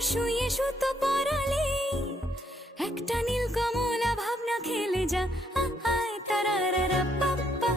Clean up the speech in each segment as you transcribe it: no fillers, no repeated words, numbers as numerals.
শুয়ে সুতো পরালে একটা নীল কমলা ভাবনা খেলে যা আয় তারারা পাপ্পা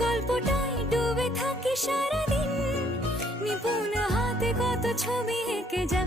গল্পটাই ডুবে থাকি সারাদিন নিপুণ হাতে কত ছবি এঁকে যা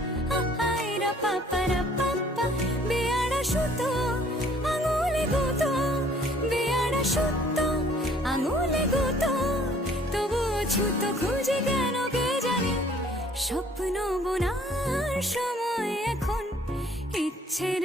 আয় রা পাপ্পা বেয়ারা সুতো আঙুলে গুতো বেয়ারা সুতো আঙুলে গুতো তবুও ছুতো খুঁজে কেন কে জানে স্বপ্ন বোনার সময় এখন ইচ্ছের